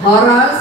Horas,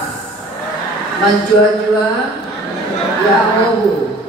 Menjua-jua, Yahowu.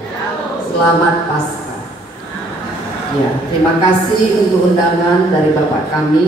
Selamat Paskah. Ya, terima kasih untuk undangan dari Bapak kami,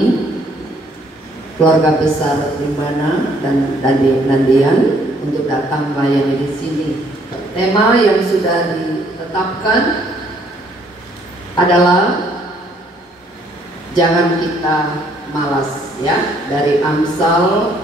keluarga besar Primbana dan Nandian untuk datang melayani di sini. Tema yang sudah ditetapkan adalah jangan kita malas, ya, dari Amsal,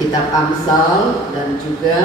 kitab Amsal, dan juga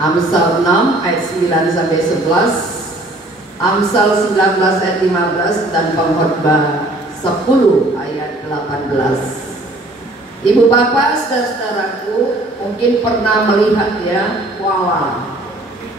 Amsal 6 ayat 9 sampai 11, Amsal 19 ayat 15, dan Pengkhotbah 10 ayat 18. Ibu bapak, saudara-saudaraku, mungkin pernah melihat ya koala.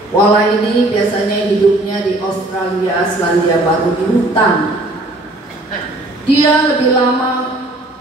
Koala ini biasanya hidupnya di Australia, Selandia Baru, di hutan. Dia lebih lama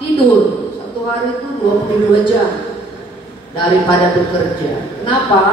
tidur, satu hari itu 22 jam daripada bekerja. Kenapa?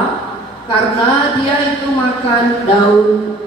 Karena dia itu makan daun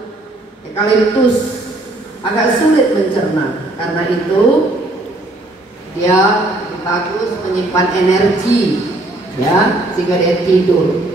eukaliptus, agak sulit mencerna. Karena itu dia bagus menyimpan energi, ya, sehingga dia tidur.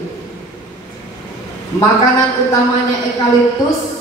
Makanan utamanya eukaliptus,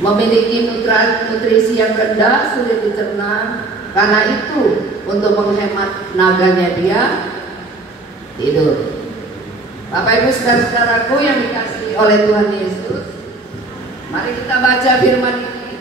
memiliki nutrisi yang rendah, sulit dicerna. Karena itu untuk menghemat tenaganya dia tidur. Bapak Ibu saudara-saudaraku yang dikasihi oleh Tuhan Yesus, mari kita baca firman ini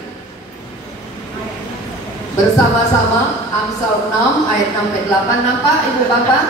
bersama-sama. Amsal 6 ayat 6-8. Nampak Ibu Bapak?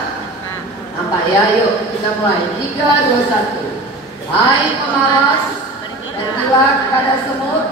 Nampak ya? Yuk kita mulai. 3, 2, 1. Hai pemalas, berhentilah pada semut,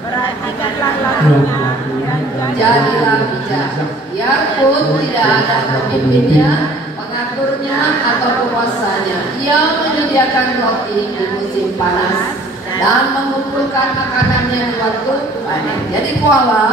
perhatikanlah lakunya, jadilah bijak. Biarpun tidak ada pemimpinnya, pengaturnya atau penguasanya, ia menyediakan roti di musim panas dan mengumpulkan makanannya di waktu panen. Jadi koala,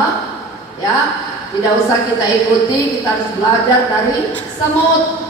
ya, tidak usah kita ikuti, kita harus belajar dari semut.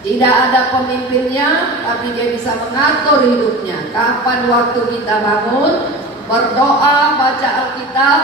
Tidak ada pemimpinnya, tapi dia bisa mengatur hidupnya. Kapan waktu kita bangun, berdoa, baca Alkitab,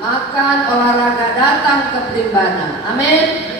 makan, olahraga, datang ke Primbana. Amin.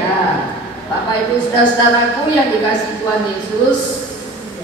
Ya, Bapak Ibu saudara-saudaraku yang dikasihi Tuhan Yesus,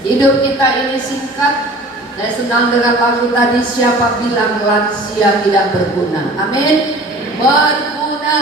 hidup kita ini singkat. Saya senang dengan lagu tadi, siapa bilang lansia tidak berguna. Amin. Berguna,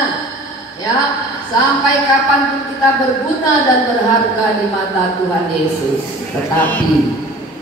ya, sampai kapanpun kita berguna dan berharga di mata Tuhan Yesus. Tetapi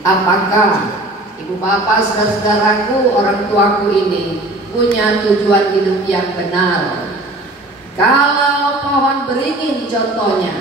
apakah Ibu Bapak saudara-saudaraku, orang tuaku ini punya tujuan hidup yang benar? Kalau pohon beringin contohnya,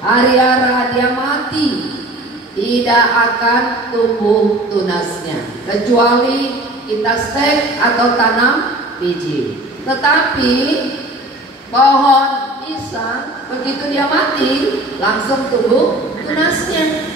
hari-hari dia mati, tidak akan tumbuh tunasnya kecuali kita stek atau tanam biji. Tetapi pohon pisang begitu dia mati langsung tumbuh tunasnya.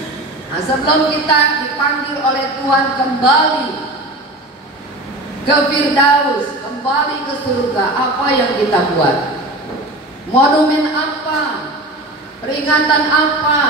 Nah, sebelum kita dipanggil oleh Tuhan kembali ke Firdaus, kembali ke surga, apa yang kita buat? Monumen apa? Peringatan apa?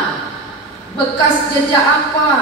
Bekas jejak apa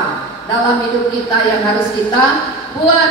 dalam hidup kita yang harus kita buat?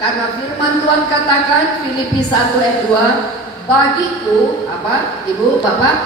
Karena firman Tuhan katakan, Filipi 1 ayat 2, bagiku apa Ibu Bapak,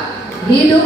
hidup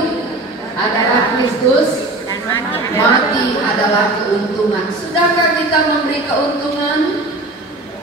adalah Kristus dan mati adalah keuntungan. Sudahkah kita memberi keuntungan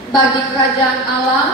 bagi kerajaan Allah?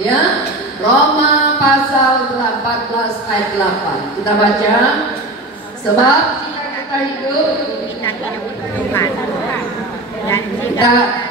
Ya, Roma pasal 14 ayat 8 kita baca. Sebab jika kita hidup,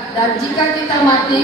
dan jika kita mati,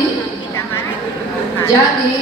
jadi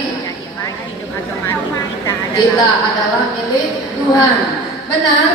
kita adalah milik Tuhan. Benar?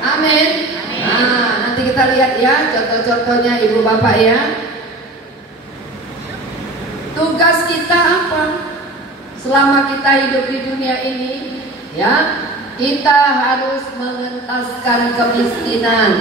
Amin. Nah, nanti kita lihat ya contoh-contohnya Ibu Bapak ya. Tugas kita apa? Selama kita hidup di dunia ini, ya, kita harus mengentaskan kemiskinan.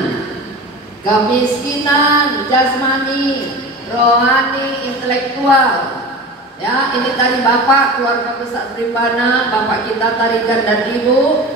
Kemiskinan jasmani, rohani, intelektual. Ya, ini tadi Bapak keluarga besar Primbana, Bapak kita tarikan dan Ibu,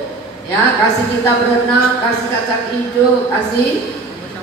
ya, kasih kita berenang, kasih kacang hijau, kasih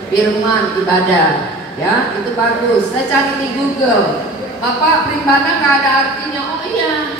firman ibadah, ya, itu bagus. Saya cari di Google, Bapak Primbana nggak ada artinya. Oh iya,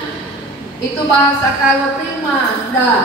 Itu bahasa kalau terima, enggak.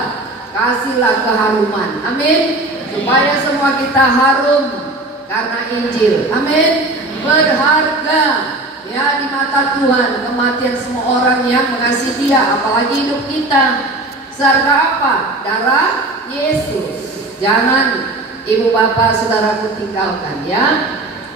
Kasihlah keharuman. Amin. Supaya semua kita harum karena Injil. Amin. Berharga ya di mata Tuhan kematian semua orang yang mengasihi Dia, apalagi hidup kita. Serta apa? Darah Yesus. Jangan ibu bapak saudaraku tinggalkan ya.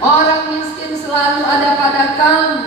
Orang miskin selalu ada pada kamu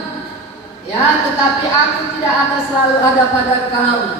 ya, tetapi aku tidak akan selalu ada pada kamu.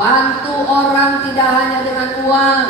Bantu orang tidak hanya dengan uang,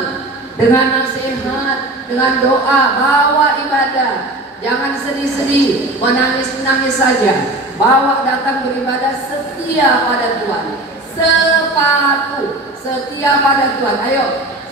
dengan nasihat, dengan doa, bawa ibadah. Jangan sedih-sedih, menangis-menangis saja. Bawa datang beribadah, setia pada Tuhan. Sepatu, setia pada Tuhan. Ayo,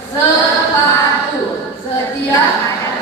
sepatu, setia.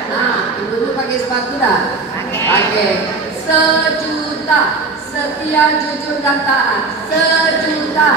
Nah, ibu pakai sepatu dah? Pakai. Sejuta, setia, jujur dan taat. Sejuta,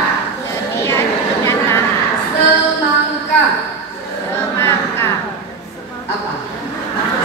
setia, jujur dan taat. Semangka, semangka. Apa?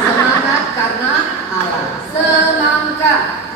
Semangat karena Allah. Semangka,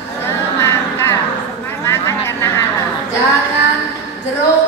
semangka. Semangat karena Allah. Jangan jeruk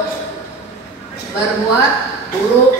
berbuat buruk.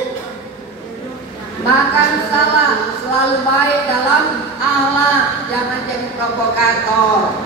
Makan salah, selalu baik dalam Allah. Jangan jadi provokator.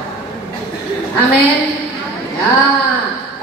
Amin. Ya,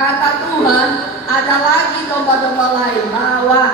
kata Tuhan, ada lagi domba-domba lain. Bawa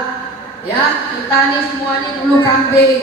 ya, kita nih semuanya dulu kambing,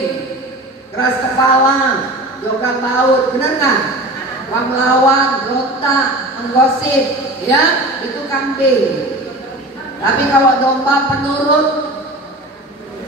keras kepala, jogat baut, bener nggak? Melawan, berontak, menggosip, ya itu kambing. Tapi kalau domba penurut,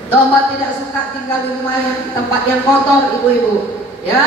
domba tidak suka tinggal di rumah yang tempat yang kotor, ibu-ibu. Ya,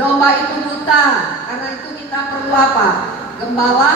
domba itu buta. Karena itu kita perlu apa? Gembala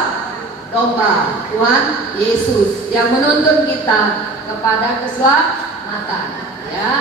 domba, Tuhan Yesus yang menuntun kita kepada keselamatan. Ya,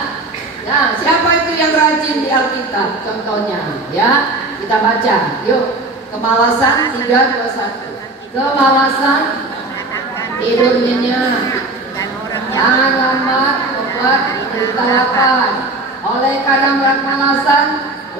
nah siapa itu yang rajin di Alkitab? Contohnya, ya kita baca. Yuk, Kemalasan 3:21. Kemalasan tidur nyenyak, jangan lambat membuat perintah. Oleh karena kemalasan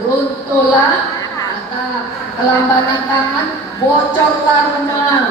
runtuhlah atap, kelambanan tangan bocorlah rumah.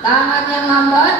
Tangan yang lambat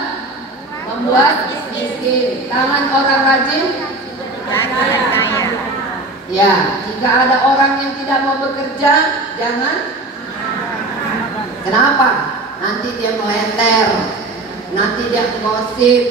membuat miskin, tangan orang rajin jadi kaya. Ya, jika ada orang yang tidak mau bekerja, jangan. Kenapa? Nanti dia meleter, nanti dia ngosip,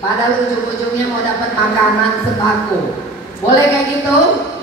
padahal ujung-ujungnya mau dapat makanan sembako. Boleh kayak gitu?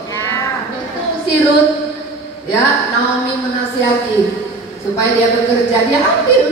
Ya. Itu si Ruth, ya Naomi menasihati supaya dia bekerja, dia ambil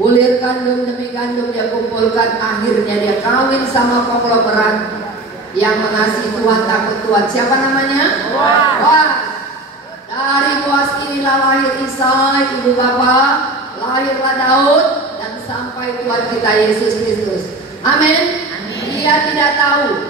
bulir gandum demi gandum dia kumpulkan, akhirnya dia kawin sama konglomerat yang mengasihi Tuhan, takut Tuhan. Siapa namanya? Boaz. Dari Boaz inilah lahir Isai, ibu bapak, lahirlah Daud, dan sampai Tuhan kita Yesus Kristus. Amin. Dia tidak tahu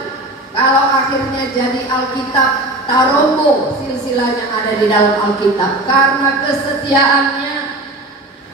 kalau akhirnya jadi Alkitab tarombo silsilah yang ada di dalam Alkitab. Karena kesetiaannya,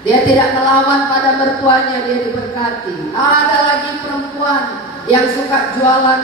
dia tidak melawan pada mertuanya, dia diberkati. Ada lagi perempuan yang suka jualan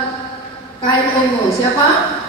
kain ungu. Siapa?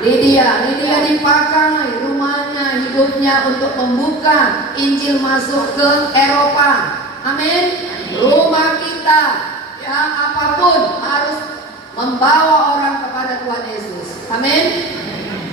Lydia. Lydia dipakai rumahnya, hidupnya untuk membuka Injil masuk ke Eropa. Amin. Rumah kita, ya apapun harus membawa orang kepada Tuhan Yesus. Amin.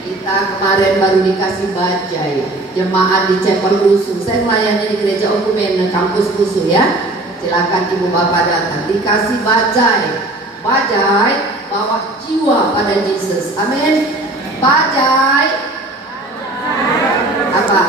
Kita kemarin baru dikasih bajai jemaat di Chapel Usu. Saya melayani di gereja Okumene kampus Usu ya. Silakan ibu bapak datang. Dikasih bajai. Bajai bawa jiwa pada Yesus. Amin. Bajai apa?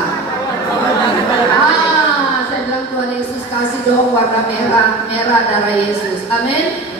Saya bilang Tuhan Yesus kasih dong warna merah, merah darah Yesus. Amin.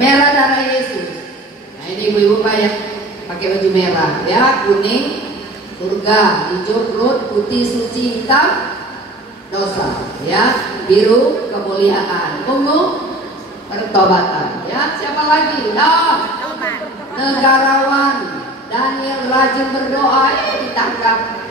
Merah darah Yesus. Nah ini ibu-ibu ya, pakai baju merah, ya kuning surga, hijau perut, putih suci, hitam dosa, ya biru kemuliaan, ungu pertobatan. Ya siapa lagi? Negarawan Daniel rajin berdoa, ditangkap.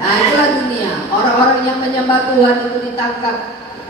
Nah itulah dunia, orang-orang yang menyembah Tuhan itu ditangkap.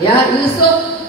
Ya Yusuf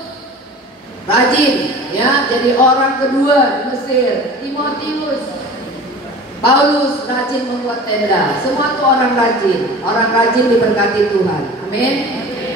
rajin, ya jadi orang kedua di Mesir. Timotius, Paulus rajin membuat tenda. Semua itu orang rajin diberkati Tuhan. Amin.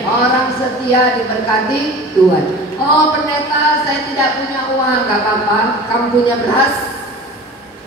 Orang setia diberkati Tuhan. Oh pendeta, saya tidak punya uang. Gak apa-apa, kamu punya beras,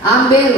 ambil.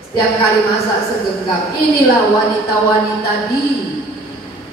Setiap kali masak segenggam. Inilah wanita-wanita di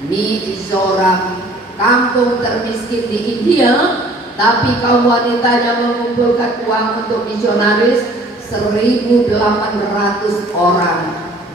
Mizoram, kampung termiskin di India. Tapi kaum wanitanya mengumpulkan uang untuk misionaris 1.800 orang.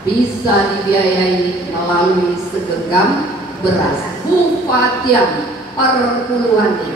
Bisa dibiayai melalui segenggam beras. Bufatian perpuluhannya.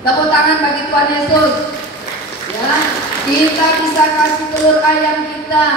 Tepuk tangan bagi Tuhan Yesus. Ya, kita bisa kasih telur ayam kita,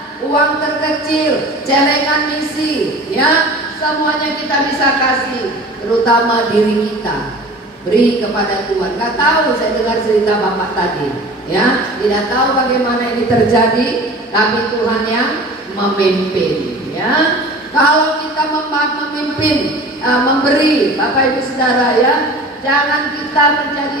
uang terkecil, celengan misi, ya, semuanya kita bisa kasih, terutama diri kita. Beri kepada Tuhan. Gak tahu, saya dengar cerita Bapak tadi, ya, tidak tahu bagaimana ini terjadi, tapi Tuhan yang memimpin, ya. Kalau kita memimpin, memberi, Bapak Ibu Saudara, ya, jangan kita menjadi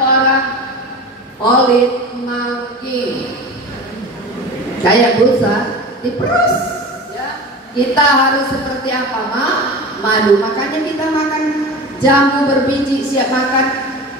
orang olit maki, kayak busa diperus, ya. Kita harus seperti apa, madu. Makanya kita makan jamu berbiji, siap makan,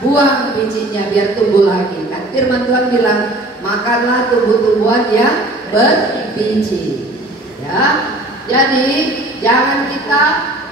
buang bijinya biar tumbuh lagi. Kan firman Tuhan bilang, makanlah tumbuh-tumbuhan yang berbiji. Ya, jadi jangan kita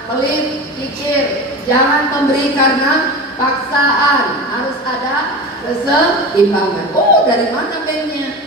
pelit pikir, jangan memberi karena paksaan, harus ada keseimbangan. Oh, dari mana banknya?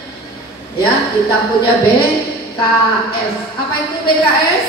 Ya, kita punya BKS. Apa itu BKS?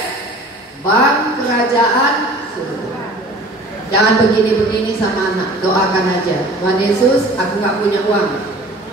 Bank Kerajaan Surga. Jangan begini-begini sama anak, doakan aja. Tuhan Yesus, aku gak punya uang.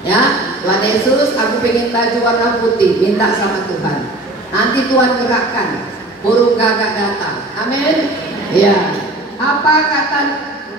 Ya, Tuhan Yesus, aku pengen baju warna putih, minta sama Tuhan. Nanti Tuhan gerakkan, burung gagak datang. Amin. Ya. Apa kata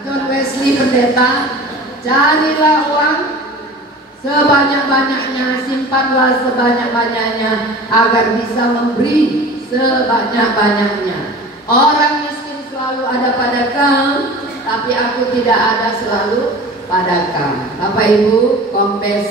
John Wesley pendeta? Carilah uang sebanyak-banyaknya, simpanlah sebanyak-banyaknya agar bisa memberi sebanyak-banyaknya. Orang miskin selalu ada pada kamu, tapi aku tidak ada selalu pada kamu. Bapak Ibu, Kompes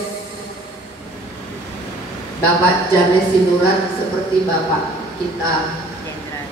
Bapak Janes Sinuran seperti Bapak kita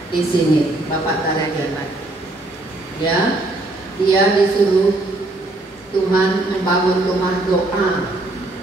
di sini, Bapak Tarageman. Ya, dia disuruh Tuhan membangun rumah doa.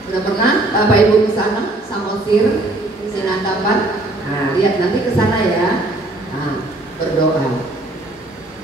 Sudah pernah Bapak Ibu ke sana, Samosir, Sinantapan? Nah, lihat nanti ke sana ya. Nah, berdoa.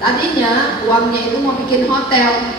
Tadinya uangnya itu mau bikin hotel.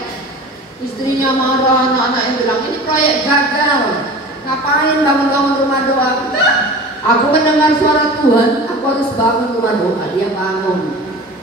Istrinya marah, anak-anaknya bilang ini proyek gagal. Ngapain bangun-bangun rumah doa? Enggak. Aku mendengar suara Tuhan, aku harus bangun rumah doa. Dia bangun.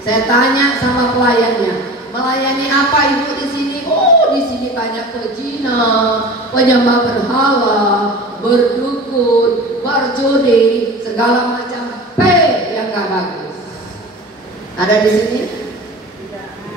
Saya tanya sama pelayannya, melayani apa ibu di sini? Oh, di sini banyak pezina, penyembah berhala, berdukun, berjudi, segala macam yang gak bagus. Ada di sini?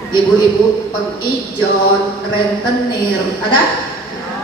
Ibu-ibu pengijon, rentenir, ada?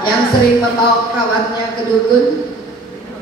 Yang sering membawa kawannya ke dukun?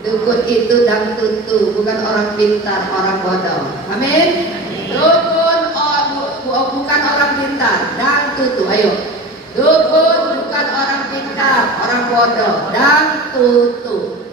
Dukun itu dangtutu, bukan orang pintar, orang bodoh. Amin. Dukun bukan orang pintar, dangtutu. Ayo. Dukun bukan orang pintar, orang bodoh, dangtutu.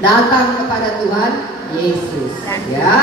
Datang kepada Tuhan Yesus, ya.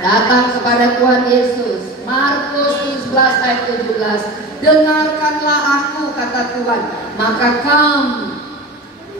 Datang kepada Tuhan Yesus. Markus 11 ayat 17. Dengarkanlah aku, kata Tuhan, maka kamu,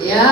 ya,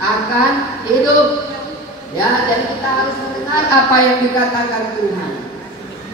akan hidup. Ya, jadi kita harus mendengar apa yang dikatakan Tuhan.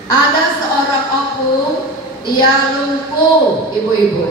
Ada seorang opung, dia lumpuh, ibu-ibu,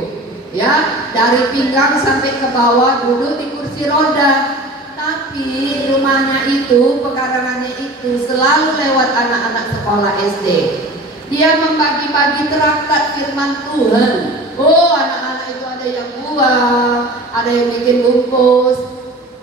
ya, dari pinggang sampai ke bawah, duduk di kursi roda. Tapi rumahnya itu, pekarangannya itu selalu lewat anak-anak sekolah SD. Dia membagi-bagi traktat firman Tuhan. Oh, anak-anak itu ada yang buang, ada yang bikin bungkus,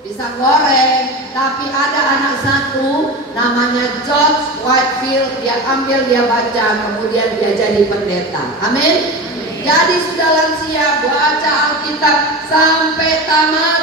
bisa goreng. Tapi ada anak satu namanya George Whitefield, dia ambil, dia baca, kemudian dia jadi pendeta. Amin. Jadi sudah lansia, baca Alkitab sampai tamat.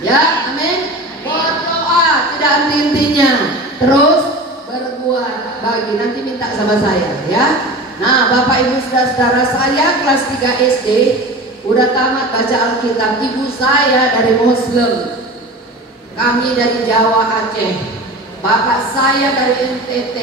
Ya, amin. Berdoa tidak henti-hentinya, terus berbuat bagi. Nanti minta sama saya, ya. Nah, Bapak Ibu saudara-saudara, saya kelas 3 SD udah tamat baca Alkitab. Ibu saya dari Muslim, kami dari Jawa Aceh, bapak saya dari NTT,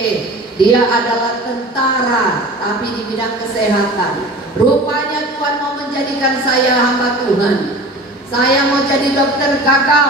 Dia adalah tentara, tapi di bidang kesehatan. Rupanya Tuhan mau menjadikan saya hamba Tuhan. Saya mau jadi dokter, gagal.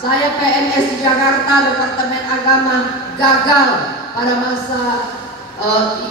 Saya PNS di Jakarta, Departemen Agama, gagal pada masa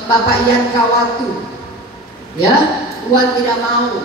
Bapak Ian Kawatu. Ya, Tuhan tidak mau.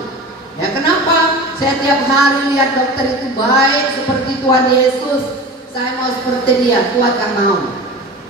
Ya, kenapa? Saya tiap hari lihat dokter itu baik seperti Tuhan Yesus. Saya mau seperti dia, Tuhan gak mau.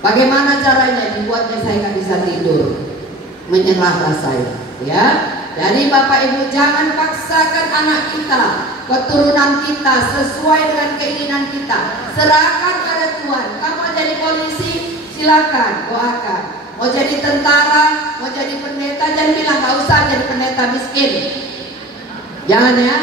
Bagaimana caranya? Dibuatnya saya gak bisa tidur. Menyerahlah saya. Ya, jadi Bapak Ibu jangan paksakan anak kita, keturunan kita sesuai dengan keinginan kita. Serahkan pada Tuhan. Kamu mau jadi polisi? Silakan, doakan. Mau jadi tentara, mau jadi pendeta, jangan bilang gak usah jadi pendeta miskin. Jangan ya.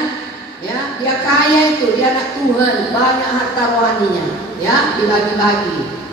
Ya, dia kaya itu, dia anak Tuhan, banyak harta rohaninya. Ya, dibagi-bagi.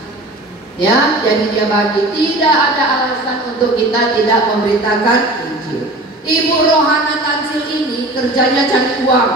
Ya, jadi dia bagi. Tidak ada alasan untuk kita tidak memberitakan Injil. Ibu Rohana Tansil ini kerjanya cari uang,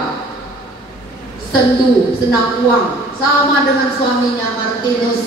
sendu, senang uang, sama dengan suaminya Martinus.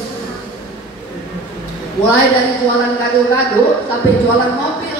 Mulai dari jualan gado-gado sampai jualan mobil,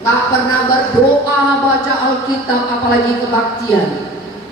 gak pernah berdoa, baca Alkitab, apalagi kebaktian.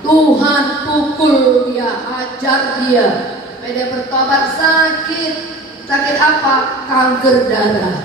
Tuhan pukul dia, ajar dia. Dia bertobat, sakit. Sakit apa? Kanker darah.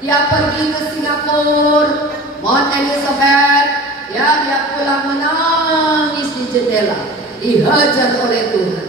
Dia pergi ke Singapura, Mount Elizabeth. Ya, dia pulang menangis di jendela, dihajar oleh Tuhan.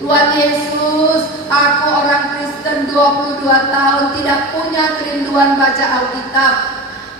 Tuhan Yesus, aku orang Kristen 22 tahun tidak punya kerinduan baca Alkitab,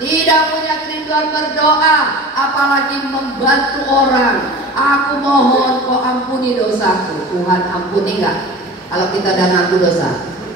tidak punya kerinduan berdoa, apalagi membantu orang. Aku mohon kau ampuni dosaku. Tuhan ampuni enggak kalau kita udah ngaku dosa?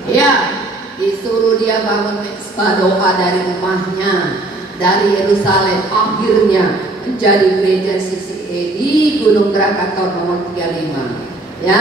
Ya, disuruh dia bangun mezbah doa dari rumahnya, dari Yerusalem, akhirnya menjadi gereja CCA di Gunung Krakatau nomor 35. Ya,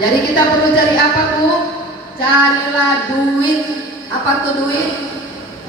jadi kita perlu cari apa, Bu? Carilah duit. Apa tuh duit?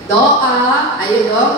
Doa, ayo dong.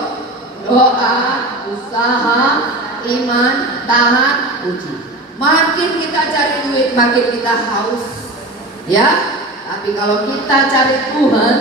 Doa, usaha, iman, tahan, uji. Makin kita cari duit, makin kita haus. Ya. Tapi kalau kita cari Tuhan,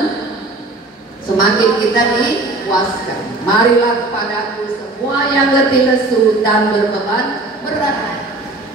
semakin kita dipuaskan. Marilah kepadaku semua yang letih lesu dan berbeban berat.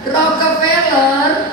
Rockefeller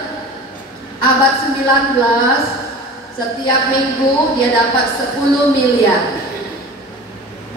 abad 19, setiap minggu dia dapat 10 miliar.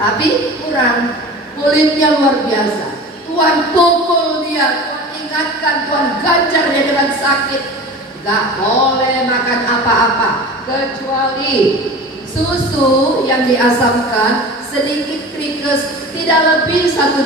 Tapi kurang, kulitnya luar biasa. Tuhan pukul dia, Tuhan ingatkan, Tuhan ganjar dia dengan sakit. Gak boleh makan apa-apa kecuali susu yang diasamkan sedikit krikes, tidak lebih $1.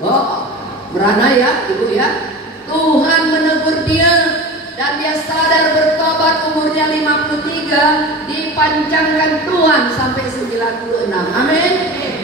Oh, merana ya Ibu ya. Tuhan menegur dia dan dia sadar bertobat, umurnya 53, dipanjangkan Tuhan sampai 96. Amin.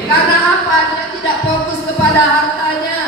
Karena apa? Dia tidak fokus kepada hartanya,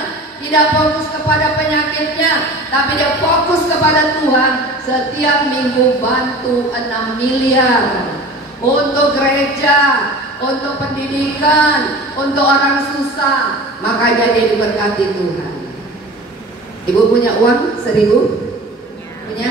tidak fokus kepada penyakitnya, tapi dia fokus kepada Tuhan. Setiap minggu bantu 6 miliar untuk gereja, untuk pendidikan, untuk orang susah. Makanya dia diberkati Tuhan. Ibu punya uang 1.000? Punya?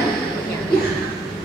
Ya.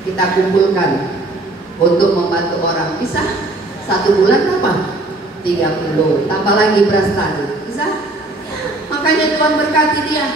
Kita kumpulkan untuk membantu orang. Bisa? 1 bulan berapa? 30. Tambah lagi beras tadi. Bisa? Makanya Tuhan berkati dia.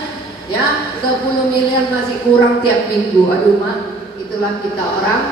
Ya, 10 miliar masih kurang tiap minggu. Aduh mak, itulah kita orang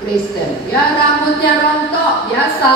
Kristen. Ya, rambutnya rontok biasa,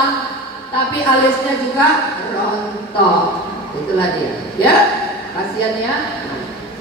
tapi alisnya juga rontok. Itulah dia. Ya, kasihan ya.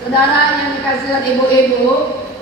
Saudara yang dikasihan ibu-ibu,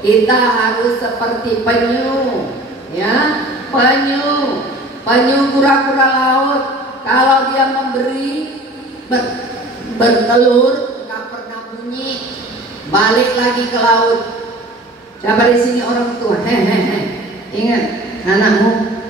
kita harus seperti penyu. Ya, penyu kura-kura laut. Kalau dia memberi bertelur, nggak pernah bunyi, balik lagi ke laut. Siapa di sini orang tua? Hehehe. Ingat, anakmu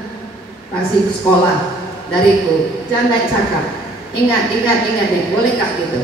kasih sekolah dariku, jangan naik cakap. Ingat deh, boleh nggak gitu?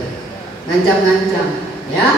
Ngancam-ngancam, ya.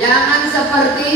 Jangan seperti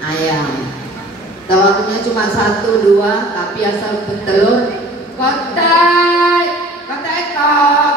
ayam. Telurnya cuma 1, 2, tapi asal bertelur, kotak, petok.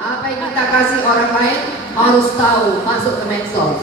Apa yang kita kasih orang lain harus tahu, masuk ke medsos.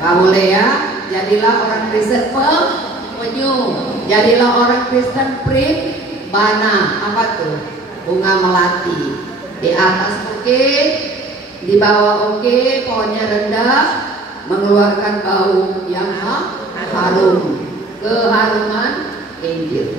Gak boleh ya. Jadilah orang Kristen penyu. Jadilah orang Kristen bana. Apa tuh? Bunga melati. Di atas oke, di bawah oke, pohonnya rendah, mengeluarkan bau yang harum, keharuman Injil.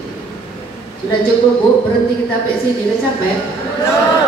Sudah cukup Bu, berhenti kita sampai sini. Udah capek?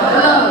Belum.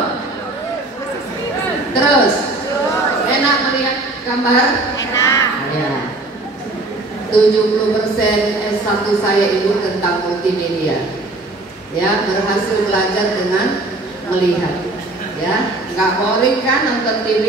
Terus, enak melihat gambar? Enak. Ya. 70% S1 saya Ibu tentang multimedia. Ya, berhasil belajar dengan melihat. Ya, nggak boring kan nonton TV?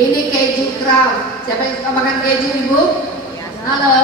Ini keju craft. Siapa yang suka makan keju Ibu? Halo.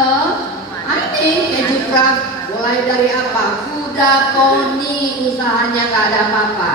Ini keju craft. Mulai dari apa? Kuda poni, usahanya nggak ada apa-apa.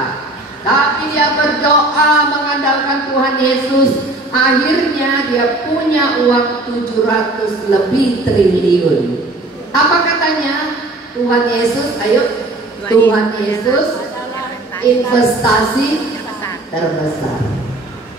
Tapi dia berdoa mengandalkan Tuhan Yesus. Akhirnya dia punya uang 700 lebih triliun. Apa katanya? Tuhan Yesus, ayo. Tuhan Yesus investasi terbesar.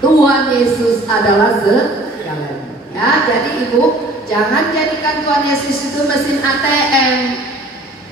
Tuhan Yesus adalah segalanya. Ya, jadi Ibu, jangan jadikan Tuhan Yesus itu mesin ATM.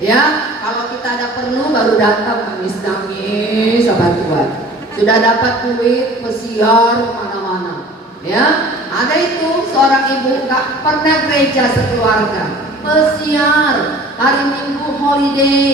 Ya, kalau kita ada perlu baru datang nangis sama Tuhan. Sudah dapat duit, pesiar kemana-mana. Ya, ada itu seorang ibu gak pernah gereja sekeluarga, pesiar hari Minggu holiday,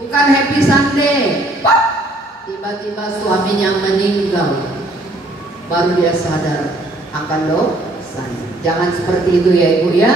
bukan happy Sunday. Tiba-tiba suaminya meninggal, baru dia sadar akan dosanya. Jangan seperti itu ya Ibu ya.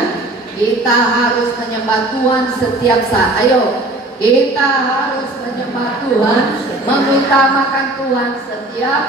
Kita harus menyembah Tuhan setiap saat. Ayo, kita harus menyembah Tuhan, mengutamakan Tuhan setiap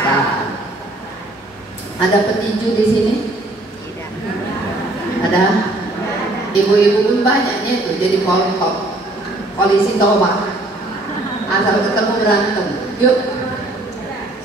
saat. Ada petinju di sini? Ada? Ibu-ibu pun banyaknya itu jadi polisi toba. Asal ketemu berantem. Yuk,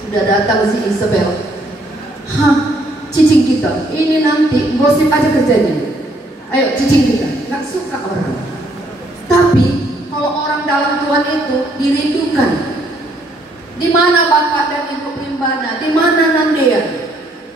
sudah datang si Isabel. Hah, cicing kita ini nanti gosip aja kerjanya. Ayo cicing kita, gak suka orang. Tapi kalau orang dalam Tuhan itu dirindukan. Di mana Bapak dan Ibu Primbana? Di mana Nandean?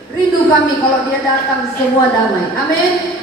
Rindu kami kalau dia datang semua damai. Amin.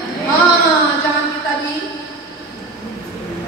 Jangan kita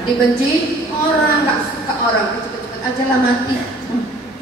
dibenci orang, nggak suka orang, cepet-cepet aja lah mati.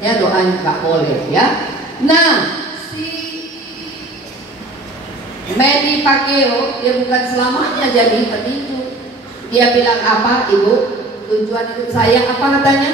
Ya doanya nggak boleh ya. Nah, si Manny Pacquiao dia bukan selamanya jadi petinju. Dia bilang apa Ibu? Tujuan hidup saya apa katanya?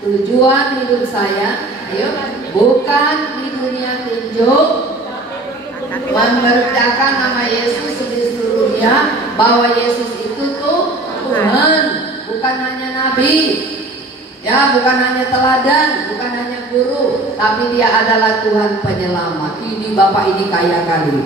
Tujuan hidup saya, ayo, bukan di dunia tinju, memberitakan nama Yesus di seluruh dunia, bahwa Yesus itu tuh Tuhan, bukan hanya nabi, ya, bukan hanya teladan, bukan hanya guru, tapi dia adalah Tuhan penyelamat. Ini Bapak ini kaya kali.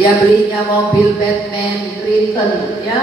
Dia belinya mobil Batman Britain, ya,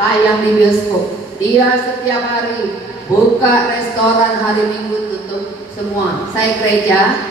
tayang di bioskop. Dia setiap hari buka restoran, hari Minggu tutup semua. Saya gereja,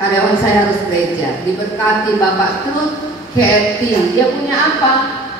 karyawan saya harus gereja. Diberkati Bapak Truth Cathy. Dia punya apa?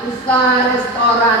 Usaha restoran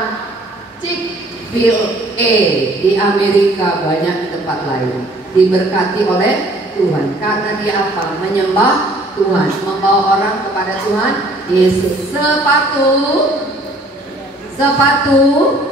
Chick-fil-A di Amerika, banyak di tempat lain. Diberkati oleh Tuhan karena dia apa? Menyembah Tuhan, membawa orang kepada Tuhan Yesus. Sepatu.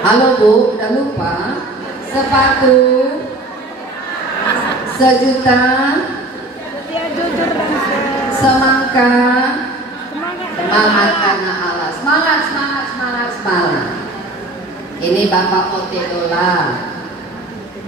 Halo Bu, udah lupa? Sepatu 1 juta. Semangka. Semangat karena Allah. Semangat. Ini Bapak Otedola.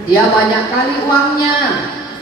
Dia banyak kali uangnya.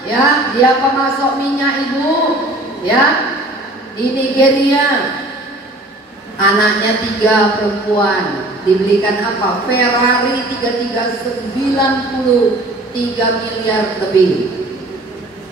Ya, dia pemasok minyak Ibu. Ya, di Nigeria. Anaknya 3 perempuan. Dibelikan apa? Ferrari 93 miliar lebih.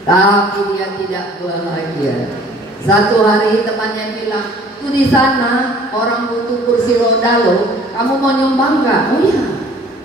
Tapi dia tidak bahagia. Satu hari temannya bilang, tuh di sana orang butuh kursi roda loh. Kamu mau nyumbang nggak? Oh iya.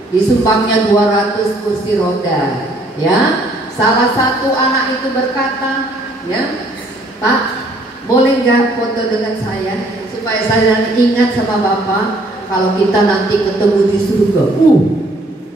Disumbangnya 200 kursi roda. Ya. Salah satu anak itu berkata, ya, Pak, boleh nggak foto dengan saya supaya saya ingat sama Bapak kalau kita nanti ketemu di surga.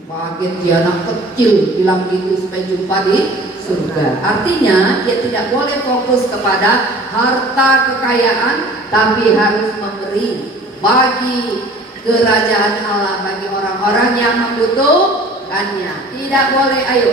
Kaget dia, anak kecil bilang gitu supaya jumpa di surga. Artinya dia tidak boleh fokus kepada harta kekayaan, tapi harus memberi bagi kerajaan Allah, bagi orang-orang yang membutuhkannya. Tidak boleh, ayo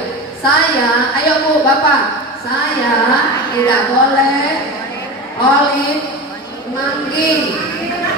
Bu, Bapak, saya tidak boleh olip mangging,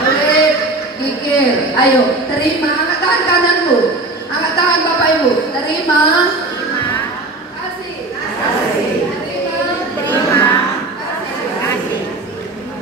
olip gigir. Ayo, terima. Angkat tangan kanan Bu, angkat tangan Bapak Ibu. Terima. Kasih. Terima. Kasih.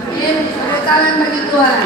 Amin. Tepuk tangan bagi Tuhan.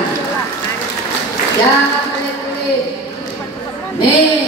Jangan pelit-pelit. Nih,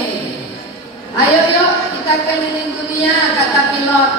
ayo yuk kita keliling dunia, kata pilot.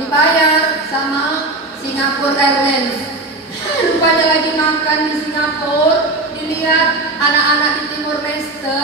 Dibayar sama Singapore Airlines. Rupanya lagi makan di Singapura, dilihat anak-anak di Timur Leste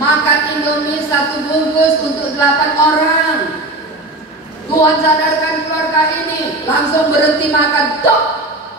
makan Indomie 1 bungkus untuk 8 orang. Tuhan sadarkan keluarga ini, langsung berhenti makan. Tok,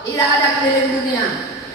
tidak ada keliling dunia.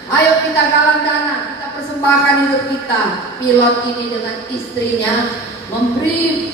Ayo kita galang dana, kita persembahkan hidup kita. Pilot ini dengan istrinya memberi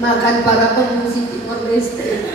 makan para pengungsi Timor Leste.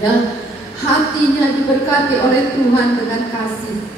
Ya, hatinya diberkati oleh Tuhan dengan kasih.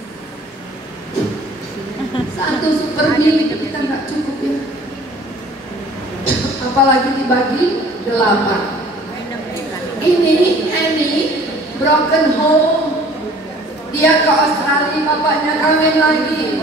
1 super meal kita nggak cukup ya, apalagi dibagi 8. Ini broken home. Dia ke Australia, bapaknya kawin lagi,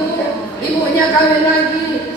ibunya kawin lagi.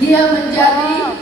Dia menjadi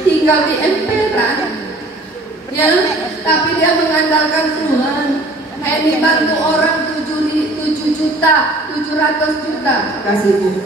tinggal di emperan, tapi dia mengandalkan Tuhan. Ini bantu orang 700 juta, kasih Bu,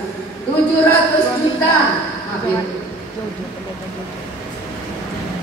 700 juta,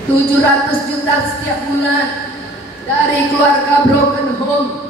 700 juta setiap bulan dari keluarga broken home.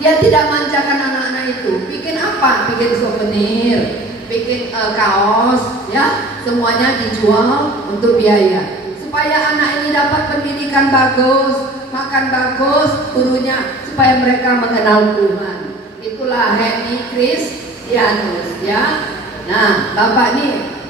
Dia tidak manjakan anak-anak itu. Bikin apa? Bikin souvenir, bikin kaos, ya, semuanya dijual untuk biaya. Supaya anak ini dapat pendidikan bagus, makan bagus, gurunya, supaya mereka mengenal Tuhan. Itulah Henny Kristianus, ya. Nah, Bapak nih,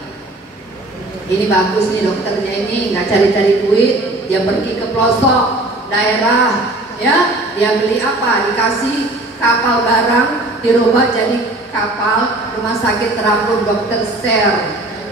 ini bagus nih dokternya ini, nggak cari-cari duit, dia pergi ke pelosok daerah. Ya, dia beli apa? Dikasih kapal barang, dirubah jadi kapal rumah sakit terapung Dr. Ser.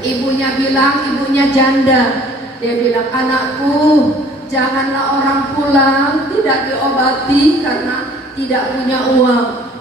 Ibunya bilang, ibunya janda. Dia bilang, anakku, janganlah orang pulang tidak diobati karena tidak punya uang.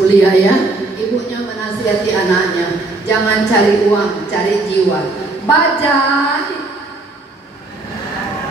Mulia ya, ibunya menasihati anaknya, jangan cari uang, cari jiwa. Bajai,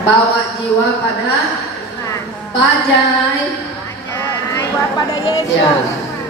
bawa jiwa pada bajai pada Yesus. ya,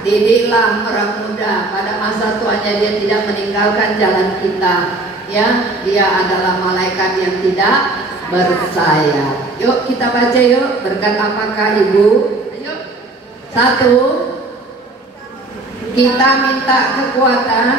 didiklah orang muda pada masa tuanya, dia tidak meninggalkan jalan kita, ya, dia adalah malaikat yang tidak bersayap. Yuk kita baca yuk, berkat apakah Ibu? Ayo. 1, kita minta kekuatan,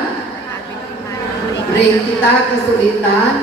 beri kita kesulitan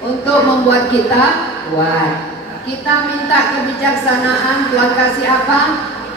untuk membuat kita kuat. Kita minta kebijaksanaan, Tuhan kasih apa?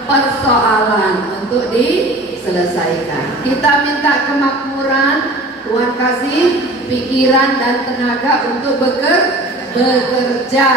Persoalan untuk diselesaikan. Kita minta kemakmuran, Tuhan kasih pikiran dan tenaga untuk bekerja.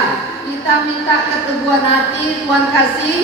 Kita minta keteguhan hati, Tuhan kasih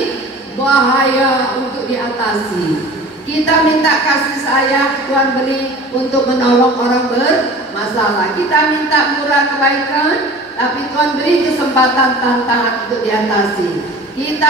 bahaya untuk diatasi. Kita minta kasih sayang, Tuhan beri untuk menolong orang bermasalah. Kita minta murah kebaikan, tapi Tuhan beri kesempatan tantangan untuk diatasi. Kita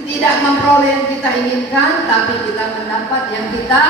tidak memperoleh yang kita inginkan, tapi kita mendapat yang kita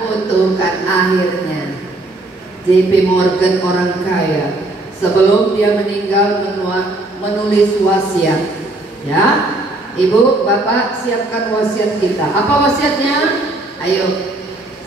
butuhkan. Akhirnya JP Morgan, orang kaya, sebelum dia meninggal menulis wasiat. Ya, Ibu, Bapak, siapkan wasiat kita. Apa wasiatnya? Ayo,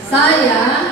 saya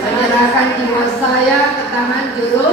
menyerahkan jiwa saya ke tangan juru.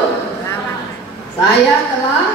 Saya telah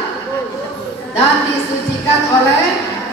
dan disucikan oleh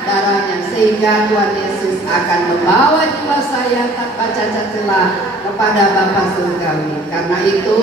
darahnya, sehingga Tuhan Yesus akan membawa jiwa saya tanpa cacat celah kepada Bapa Surgawi. Karena itu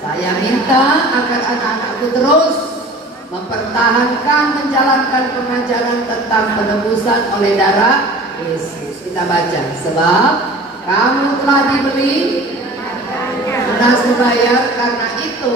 saya minta agar anak-anakku terus mempertahankan, menjalankan pengajaran tentang penebusan oleh darah Yesus. Kita baca, sebab kamu telah dibeli, lunas dibayar, karena itu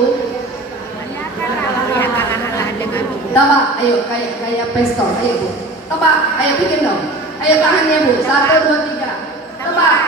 tebak, ayo kayak pistol, ayo Bu, tebak, ayo bikin dong, Ayo tangannya Bu, 1, 2, 3. Tebak.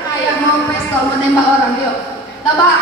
Kayak mau pistol menembak orang, yuk. Tebak.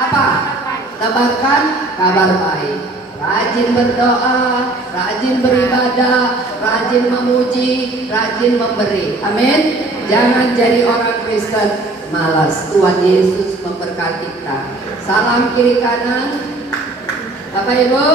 Apa? Tebakan kabar baik. Rajin berdoa, rajin beribadah, rajin memuji, rajin memberi. Amin. Jangan jadi orang Kristen malas. Tuhan Yesus memberkati kita. Salam kiri kanan. Bapak Ibu,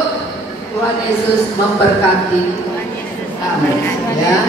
Tuhan Yesus memberkati. Amin. Ya.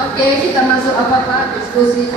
Oke, kita masuk apa Pak? Diskusi.